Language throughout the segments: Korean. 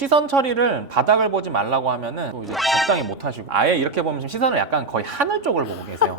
시선 처리를 바닥을 보지 말라고 하면은 또 이제 적당히 못 하시고 아예 이렇게 보면 지금 시선을 약간 거의 하늘 쪽을 보고 계세요.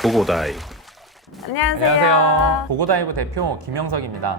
고고다이. 안녕하세요. 고고다이브 대표 김영석입니다.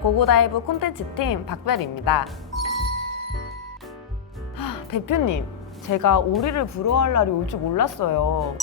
고고다이브 콘텐츠 팀 박별입니다. 대표님, 제가 오리를 부러워할 날이 올 줄 몰랐어요.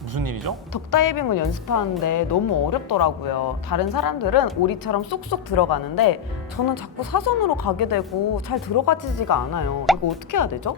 무슨 일이죠? 덕다이빙을 연습하는데 너무 어렵더라고요. 다른 사람들은 오리처럼 쏙쏙 들어가는데 저는 자꾸 사선으로 가게 되고 잘 들어가지지가 않아요. 이거 어떻게 해야 되죠?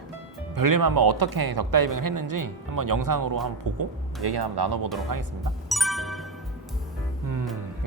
별님 한번 어떻게 덕다이빙을 했는지 한번 영상으로 한번 보고 얘기 한번 나눠보도록 하겠습니다.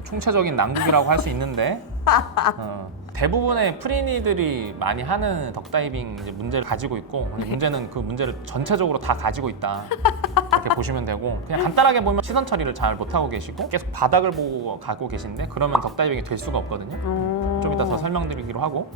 총체적인 난국이라고 할 수 있는데 대부분의 프리니들이 많이 하는 덕다이빙 이제 문제를 가지고 있고 문제는 그 문제를 전체적으로 다 가지고 있다 이렇게 보시면 되고, 그냥 간단하게 보면 시선 처리를 잘 못하고 계시고 계속 바닥을 보고 가고 계신데 그러면 덕다이빙이 될 수가 없거든요. 좀 이따 더 설명드리기로 하고.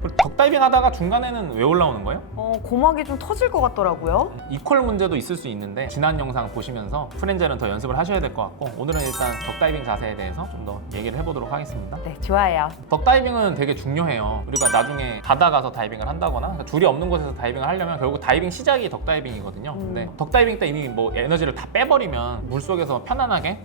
그리고 덕다이빙 하다가 중간에는 왜 올라오는 거예요? 고막이 좀 터질 것 같더라고요. 이퀄 문제도 있을 수 있는데 지난 영상 보시면서 프렌젤은 더 연습을 하셔야 될 것 같고, 오늘은 일단 덕다이빙 자세에 대해서 좀 더 얘기를 해보도록 하겠습니다. 네, 좋아요. 덕다이빙은 되게 중요해요. 우리가 나중에 바다 가서 다이빙을 한다거나 줄이 없는 곳에서 다이빙을 하려면 결국 다이빙 시작이 덕다이빙이거든요. 근데 덕다이빙 때 이미 뭐 에너지를 다 빼버리면 물속에서 편안하게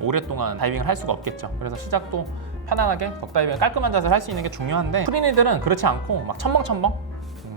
오랫동안 다이빙을 할 수가 없겠죠. 그래서 시작도 편안하게 덕다이빙 깔끔한 자세를 할 수 있는 게 중요한데, 프리니들은 그렇지 않고 막 첨벙첨벙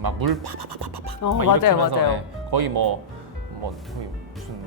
막 물 파파파파파 막 맞아요, 일으키면서 맞아요. 거의 거의 무슨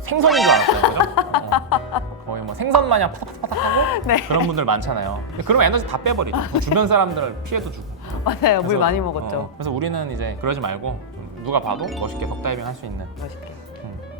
생선인 줄 알았어요. 그죠? 거의 뭐 생선 마냥 파닥파닥하고 네. 그런 분들 많잖아요. 그러면 에너지 다 빼버리죠. 주변 사람들 피해도 주고. 맞아요. 물 그래서, 많이 먹었죠. 그래서 우리는 이제 그러지 말고 좀 누가 봐도 멋있게 덕다이빙 할 수 있는. 멋있게.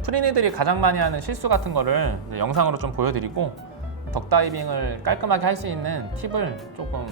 프리니들이 가장 많이 하는 실수 같은 거를 이제 영상으로 좀 보여드리고, 덕다이빙을 깔끔하게 할 수 있는 팁을 조금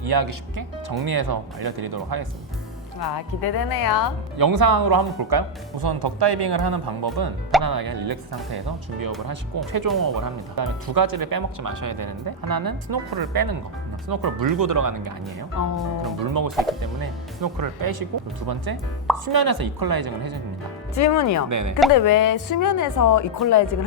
이해하기 쉽게 정리해서 알려드리도록 하겠습니다. 와, 기대되네요. 영상으로 한번 볼까요? 우선 덕다이빙을 하는 방법은 편안하게 릴렉스 상태에서 준비업을 하시고 최종업을 합니다. 그다음에 두 가지를 빼먹지 마셔야 되는데, 하나는 스노클을 빼는 거. 스노클을 물고 들어가는 게 아니에요. 그럼 물 먹을 수 있기 때문에 스노클을 빼시고, 그리고 두 번째, 수면에서 이퀄라이징을 해줍니다. 질문이요. 네네. 근데 왜 수면에서 이퀄라이징을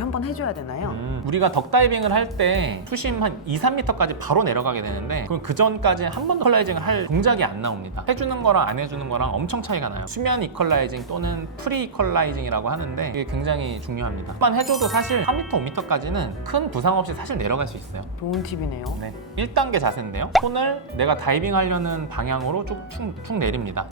한번 해줘야 되나요? 우리가 덕다이빙을 할 때 수심 한 2, 3m까지 바로 내려가게 되는데, 그럼 그 전까지 한 번도 이퀄라이징을 할 동작이 안 나옵니다. 해주는 거랑 안 해주는 거랑 엄청 차이가 나요. 수면 이퀄라이징 또는 프리 이퀄라이징이라고 하는데 이게 굉장히 중요합니다. 한번 해줘도 사실 4m, 5m까지는 큰 부상 없이 사실 내려갈 수 있어요. 좋은 팁이네요. 네. 1단계 자세인데요. 손을 내가 다이빙 하려는 방향으로 쭉 내립니다.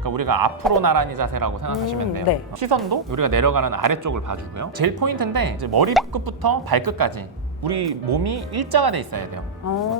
그러니까 우리가 앞으로 나란히 자세라고 생각하시면 돼요. 네. 시선도 우리가 내려가는 아래쪽을 봐주고요. 제일 포인트인데, 이제 머리 끝부터 발끝까지 우리 몸이 일자가 돼 있어야 돼요.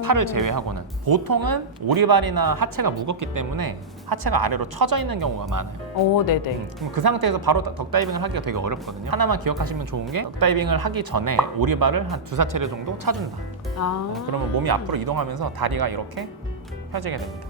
팔을 제외하고는. 보통은 오리발이나 하체가 무겁기 때문에 하체가 아래로 처져 있는 경우가 많아요. 네네. 그럼 그 상태에서 바로 덕다이빙을 하기가 되게 어렵거든요. 하나만 기억하시면 좋은 게, 덕다이빙을 하기 전에 오리발을 한 2~4차례 정도 차준다. 그러면 몸이 앞으로 이동하면서 다리가 이렇게 펴지게 됩니다.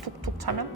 툭툭 차면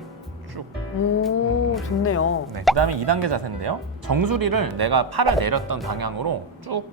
쭉. 오, 좋네요. 네. 그다음에 2단계 자세인데요. 정수리를 내가 팔을 내렸던 방향으로 쭉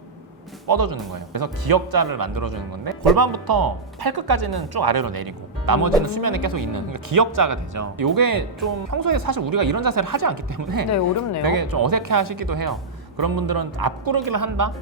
뻗어주는 거예요. 그래서 기역자를 만들어주는 건데, 골반부터 팔끝까지는 쭉 아래로 내리고 나머지는 수면에 계속 있는, 그러니까 기역자가 되죠. 이게 좀 평소에 사실 우리가 이런 자세를 하지 않기 때문에 네, 어렵네요. 되게 좀 어색해 하시기도 해요. 그런 분들은 앞구르기를 한다?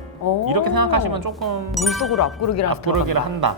이렇게 생각하시면 조금 물속으로 앞구르기를 앞구르기를 한다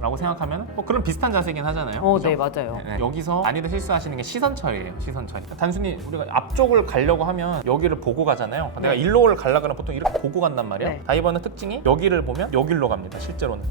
라고 생각하면 뭐 그런 비슷한 자세긴 하잖아요. 그죠? 네, 맞아요. 네. 여기서 많이들 실수하시는 게 시선 처리예요. 시선 처리. 단순히 우리가 앞쪽을 가려고 하면 여기를 보고 가잖아요. 내가 일로를 가려고 하면 보통 이렇게 보고 간단 말이에요. 네. 다이버는 특징이 여기를 보면 여기로 갑니다. 실제로는.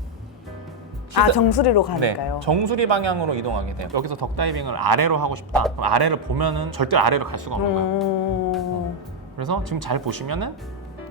정수리로 가니까요. 네, 정수리 방향으로 이동하게 돼요. 여기서 덕다이빙을 아래로 하고 싶다. 그럼 아래를 보면은 절대 아래로 갈 수가 없는 거예요. 그래서 지금 잘 보시면은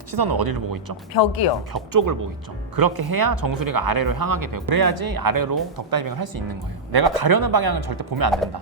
시선은 어디를 보고 있죠? 벽이요. 벽 쪽을 보고 있죠. 그렇게 해야 정수리가 아래로 향하게 되고, 그래야지 아래로 덕다이빙을 할 수 있는 거예요. 내가 가려는 방향을 절대 보면 안 된다.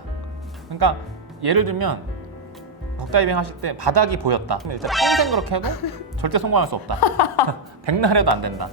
그러니까 예를 들면 덕다이빙 하실 때 바닥이 보였다. 그럼 일단 평생 그렇게 해도 절대 성공할 수 없다. 백날 해도 안 된다.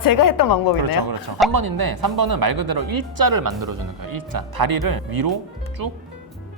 제가 했던 방법이네요. 그렇죠. 3번인데 3번은 말 그대로 일자를 만들어주는 거예요. 일자. 다리를 위로 쭉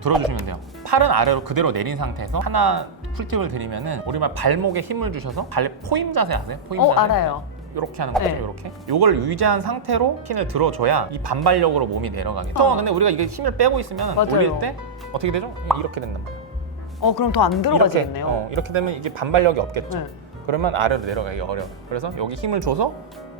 들어주시면 돼요. 팔은 아래로 그대로 내린 상태에서 하나 꿀팁을 드리면은, 우리말 발목에 힘을 주셔서 포임 자세 아세요? 포임 자세. 알아요. 이렇게 하는 거죠. 네. 이렇게. 요걸 유지한 상태로 힘을 들어줘야 이 반발력으로 몸이 내려가게 돼요. 보통 근데 우리가 이게 힘을 빼고 있으면 맞아요. 올릴 때 어떻게 되죠? 이렇게 된단 말이에요. 그럼 더 안 들어가지겠네요. 이렇게 되면 이게 반발력이 없겠죠. 네. 그러면 아래로 내려가기 어려워요. 그래서 여기 힘을 줘서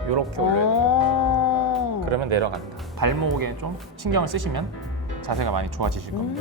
이렇게 올려야 돼요. 그러면 내려간다. 발목에 좀 신경을 쓰시면 자세가 많이 좋아지실 겁니다.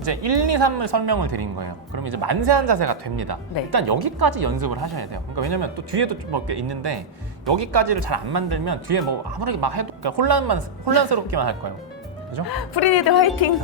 이제 1, 2, 3을 설명을 드린 거예요. 그럼 이제 만세한 자세가 됩니다. 네. 일단 여기까지 연습을 하셔야 돼요. 그러니까 왜냐면 또 뒤에도 뭐 있는데 여기까지를 잘 안 만들면 뒤에 뭐 아무리 막 해도 그러니까 혼란스럽기만 할 거예요. 그죠? 프리니들 화이팅!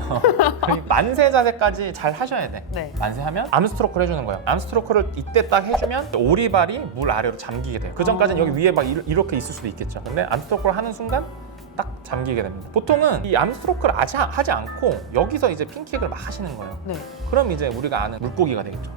그러니까 만세 자세까지 잘 하셔야 돼. 네. 만세하면 암스트로크를 해주는 거예요. 암스트로크를 이때 딱 해주면 오리발이 물 아래로 잠기게 돼요. 그 전까지는 여기 위에 막 이렇게 있을 수도 있겠죠. 근데 암스트로크를 하는 순간 딱 잠기게 됩니다. 보통은 이 암스트로크를 하지 않고 여기서 이제 핀킥을 막 하시는 거예요. 네. 그럼 이제 우리가 아는 물고기가 되겠죠.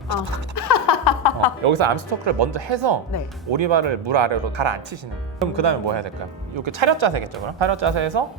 여기서 암스트로크를 먼저 해서 네. 오리발을 물 아래로 가라앉히시는 거예요. 그럼 그 다음에 뭐 해야 될까요? 이렇게 차렷 자세겠죠. 그럼 차렷 자세에서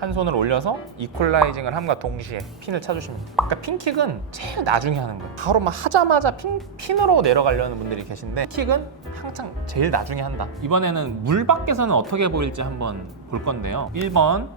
한 손을 올려서 이퀄라이징을 함과 동시에 핀을 차주시면 돼요. 그러니까 핀킥은 제일 나중에 하는 거예요. 바로 막 하자마자 핀으로 내려가려는 분들이 계신데 킥은 항상 제일 나중에 한다. 이번에는 물 밖에서는 어떻게 보일지 한번 볼 건데요. 1번,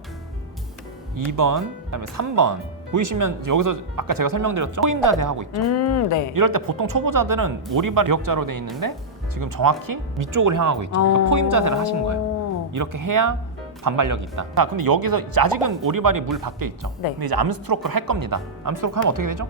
2번, 그다음에 3번 보이시면 여기서 아까 제가 설명드렸죠? 포임 자세 하고 있죠. 네. 이럴 때 보통 초보자들은 오리발 기역자로 돼 있는데 지금 정확히 위쪽을 향하고 있죠. 그러니까 포임 자세를 하신 거예요. 이렇게 해야 반발력이 있다. 자, 근데 여기서 이제 아직은 오리발이 물 밖에 있죠. 네. 근데 이제 암스트로크를 할 겁니다. 암스트로크 하면 어떻게 되죠?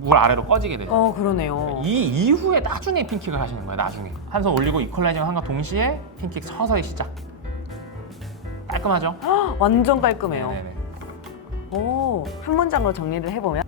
물 아래로 꺼지게 되죠. 그러네요. 이 이후에 나중에 핀킥을 하시는 거예요. 나중에 한 손 올리고 이퀄라이징 한과 동시에 핀킥 서서히 시작. 깔끔하죠? 완전 깔끔해요. 네네네. 오, 한 문장으로 정리를 해보면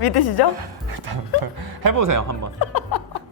믿으시죠? 해보세요 한번.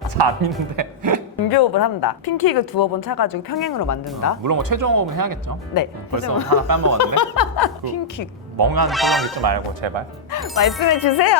잘 안 믿는데. 준비호흡을 한다. 핀킥을 두어 번 차가지고 평행으로 만든다. 물론 뭐 최종 호흡은 해야겠죠. 네. 벌써 해주면- 하나 빼먹었는데. 그 핀킥. 멍한 표정 짓지 말고 제발. 말씀해 주세요.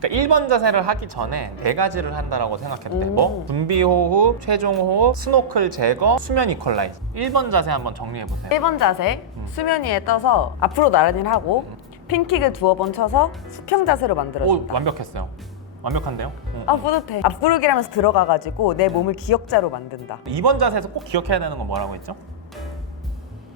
그러니까 1번 자세를 하기 전에 4가지를 한다라고 생각해도 돼. 뭐? 준비 호흡, 최종 호흡, 스노클 제거, 수면 이퀄라이즈. 1번 자세 한번 정리해 보세요. 1번 자세, 수면 위에 떠서 앞으로 나란히 하고 핀킥을 두어 번 쳐서 수평 자세로 오, 만들어준다. 완벽했어요. 완벽한데요? 아, 뿌듯해. 앞구르기라면서 들어가가지고 내 몸을 기역자로 만든다. 2번 자세에서 꼭 기억해야 되는 건 뭐라고 했죠?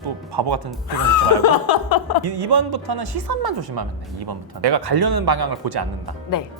또 바보 같은 표정 짓지 말고 2번부터는 시선만 조심하면 돼. 2번부터는 내가 가려는 방향을 보지 않는다. 네.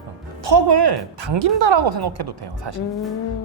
턱을 당긴다라고 생각해도 돼요. 사실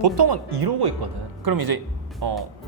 보통은 이러고 있거든. 그럼 이제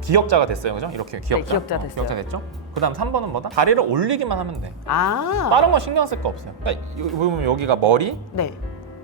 기역자가 됐어요, 그죠? 이렇게 기역자. 네, 기역자 됐어요. 기역자 됐죠? 그다음 3번은 뭐다? 다리를 올리기만 하면 돼. 아. 다른 건 신경 쓸 거 없어요. 그러니까 보면 여기가 머리, 네.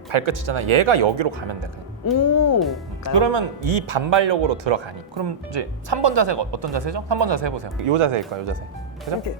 발끝이잖아. 얘가 여기로 가면 돼. 그냥. 오. 그러면 이 반발력으로 들어가니. 그럼 이제 3번 자세가 어떤 자세죠? 3번 자세 해보세요. 요 자세일 거야, 요 자세. 그죠? 이렇게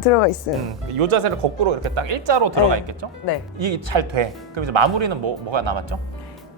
들어가 있어요. 요 자세를 거꾸로 이렇게 딱 일자로 들어가 네. 있겠죠? 네. 이게 잘 돼. 그럼 이제 마무리는 뭐가 남았죠?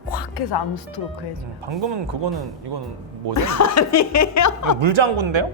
확 해서 암스트로크 해줘요. 방금은 이거는 뭐죠? 아니에요? 이거 물장구인데요?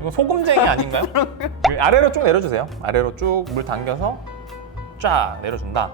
이거 소금쟁이 아닌가요? 아래로 쭉 내려주세요. 아래로 쭉 물 당겨서 쫙 내려준다.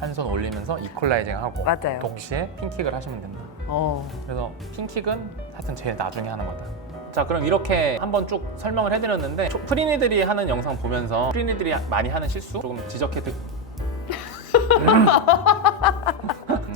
한 손 올리면서 이퀄라이징 하고 맞아요. 동시에 핀킥을 하시면 된다. 어. 그래서 핀킥은 사실은 제일 나중에 하는 거다. 자, 그럼 이렇게 한번 쭉 설명을 해드렸는데 프리니들이 하는 영상 보면서 프리니들이 많이 하는 실수 조금 지적해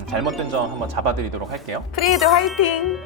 잘못된 점 한번 잡아드리도록 할게요. 프리니들 화이팅!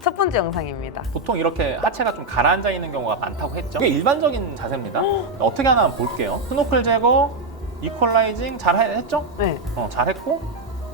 첫 번째 영상입니다. 보통 이렇게 하체가 좀 가라앉아 있는 경우가 많다고 했죠. 이게 일반적인 자세입니다. 어떻게 하나 한번 볼게요. 스노클 제거, 이퀄라이징 잘 했죠? 네. 잘했고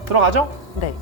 들어가죠? 네.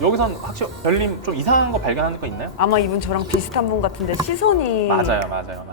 여기선 확실히 별님 좀 이상한 거 발견하는 거 있나요? 아마 이분 저랑 비슷한 분 같은데 시선이 맞아요.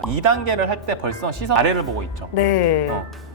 2단계를 할 때 벌써 시선 아래를 보고 있죠. 네.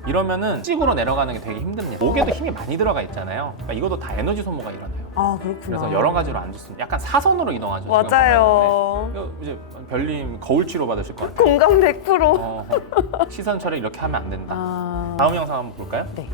이러면은 찍으로 내려가는 게 되게 힘듭니다. 목에도 힘이 많이 들어가 있잖아요. 그러니까 이것도 다 에너지 소모가 일어나요. 아, 그렇구나. 그래서 여러 가지로 안 좋습니다. 약간 사선으로 이동하죠. 지금 맞아요. 보면은. 이거 이제 별님 거울 치료 받으실 것 같아요. 공감 100%. 시선 처리 이렇게 하면 안 된다. 아. 다음 영상 한번 볼까요? 네.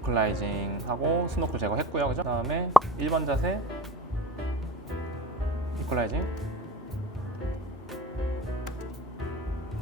이퀄라이징 하고 스노클 제거했고요. 그죠? 그다음에 1번 자세 이퀄라이징.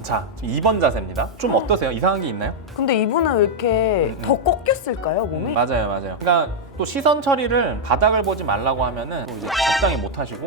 자, 2번 자세입니다. 좀 어떠세요? 이상한 게 있나요? 근데 이분은 왜 이렇게 더 꺾였을까요, 몸이? 맞아요. 그러니까 또 시선 처리를 바닥을 보지 말라고 하면은 또 이제 적당히 못 하시고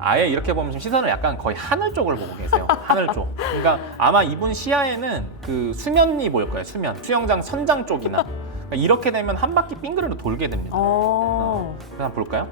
아예 이렇게 보면 지금 시선을 약간 거의 하늘 쪽을 보고 계세요. 하늘 쪽. 그러니까 아마 이분 시야에는 그 수면이 보일 거예요. 수영장 선장 쪽이나. 그러니까 이렇게 되면 한 바퀴 빙그르르 돌게 됩니다. 그래서 한번 볼까요?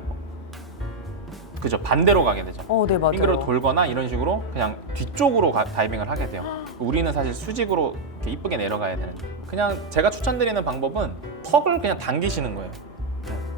그죠, 반대로 가게 되죠. 네, 맞아요. 빙그르르 돌거나 이런 식으로 그냥 뒤쪽으로 다이빙을 하게 돼요. 우리는 사실 수직으로 이렇게 이쁘게 내려가야 되는. 그냥 제가 추천드리는 방법은 턱을 그냥 당기시는 거예요.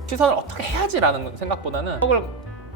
시선을 어떻게 해야지라는 생각보다는 턱을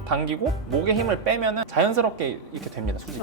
당기고 목에 힘을 빼면은 자연스럽게 이렇게 됩니다. 수직.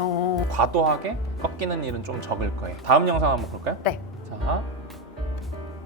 과도하게 꺾이는 일은 좀 적을 거예요. 다음 영상 한번 볼까요? 네. 자,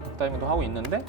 덕다이빙도 하고 있는데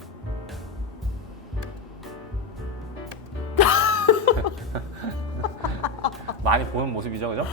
많이 보는 모습이죠, 그죠?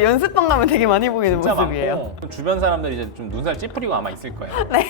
연습방 가면 되게 많이 보이는 진짜 모습이에요. 많고 주변 사람들이 이제 좀 눈살 찌푸리고 아마 있을 거예요. 네.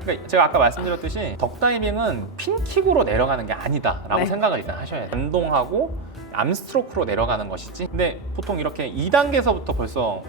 그러니까 제가 아까 말씀드렸듯이 덕다이빙은 핀킥으로 내려가는 게 아니다라고 네. 생각을 일단 하셔야 돼요. 반동하고 암스트로크로 내려가는 것이지. 근데 보통 이렇게 2단계에서부터 벌써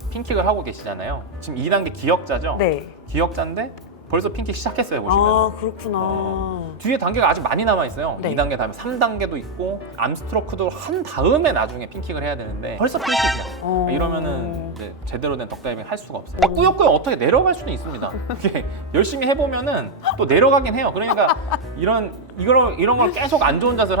핀킥을 하고 계시잖아요. 지금 2단계 기역자죠? 네. 기역자인데 벌써 핀킥 시작했어요, 보시면. 아, 그렇구나. 뒤에 단계가 아직 많이 남아 있어요. 네. 2단계 다음에 3단계도 있고 암스트로크도 한 다음에 나중에 핀킥을 해야 되는데 벌써 핀킥이야. 이러면은 이제 제대로 된 덕다이빙 할 수가 없어요. 꾸역꾸역 어떻게 내려갈 수는 있습니다. 이게 열심히 해보면은 또 내려가긴 해요. 그러니까 이런 걸 계속 안 좋은 자세를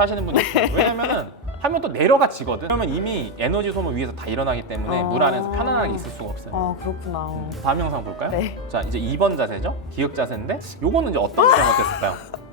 하시는 분이 있어요. 왜냐면은 하면 또 내려가지거든. 그러면 이미 에너지 소모 위에서 다 일어나기 때문에 물 안에서 편안하게 있을 수가 없어요. 아, 그렇구나. 다음 영상 볼까요? 네. 자, 이제 2번 자세죠? 기역 자세인데 요거는 이제 어떤 게 잘못됐을까요?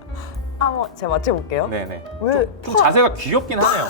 제가 맞춰볼게요. 네네. 왜 좀 자세가 귀엽긴 하네요.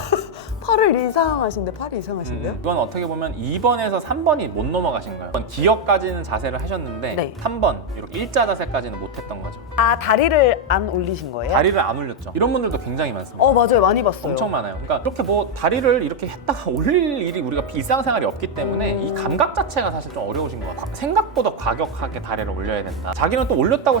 팔을 이상하신데 팔이 이상하신데요? 이건 어떻게 보면 2번에서 3번이 못 넘어가신 거예요. 이번 기역까지는 자세를 하셨는데 네. 3번 이렇게 일자 자세까지는 못했던 거죠. 아, 다리를 안 올리신 거예요? 다리를 안 올렸죠. 이런 분들도 굉장히 많습니다. 맞아요. 많이 봤어요. 엄청 많아요. 그러니까 이렇게 뭐 다리를 이렇게 했다가 올릴 일이 우리가 일상생활이 없기 때문에 이 감각 자체가 사실 좀 어려우신 것 같아요. 생각보다 과격하게 다리를 올려야 된다. 자기는 또 올렸다고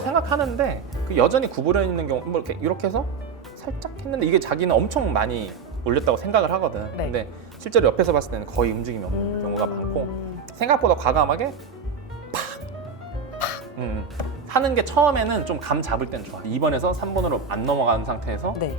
생각하는데 그 여전히 구부려 있는 경우 뭐 이렇게 해서 살짝 했는데 이게 자기는 엄청 많이 올렸다고 생각을 하거든. 네. 근데 실제로 옆에서 봤을 때는 거의 움직임이 없는 경우가 많고 생각보다 과감하게 팍 하는 게 처음에는 좀 감 잡을 때는 좋아. 2번에서 3번으로 안 넘어가는 상태에서 네.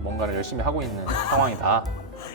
뭔가를 열심히 하고 있는 상황이다.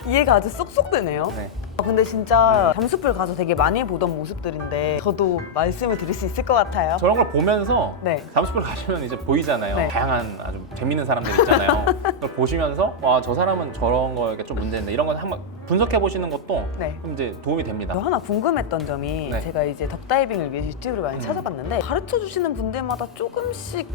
이해가 아주 쏙쏙 되네요. 네. 근데 진짜 잠수풀 가서 되게 많이 보던 모습들인데 저도 말씀을 드릴 수 있을 것 같아요. 저런 걸 보면서 네. 잠수풀 가시면 이제 보이잖아요. 네. 다양한 아주 재밌는 사람들 있잖아요. 그걸 보시면서 와, 저 사람은 저런 거에 좀 문제인데 이런 거 한번 분석해 보시는 것도 네. 좀 이제 도움이 됩니다. 저 하나 궁금했던 점이 네. 제가 이제 덕다이빙을 위해 유튜브를 많이 찾아봤는데 가르쳐 주시는 분들마다 조금씩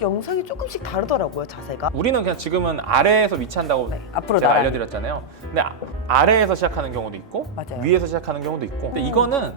영상이 조금씩 다르더라고요, 자세가. 우리는 그냥 지금은 아래에서 위치한다고 네, 앞으로 제가 나가. 알려드렸잖아요. 근데 아래에서 시작하는 경우도 있고 맞아요. 위에서 시작하는 경우도 있고 근데 이거는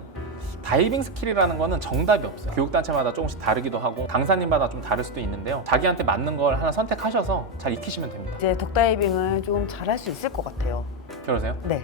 다이빙 스킬이라는 거는 정답이 없어요. 교육단체마다 조금씩 다르기도 하고 강사님마다 좀 다를 수도 있는데요. 자기한테 맞는 걸 하나 선택하셔서 잘 익히시면 됩니다. 이제 덕다이빙을 좀 잘할 수 있을 것 같아요. 그러세요? 네.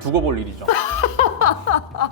두고 볼 일이죠.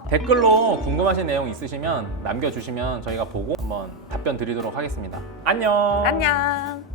댓글로 궁금하신 내용 있으시면 남겨주시면 저희가 보고 한번 답변 드리도록 하겠습니다. 안녕. 안녕.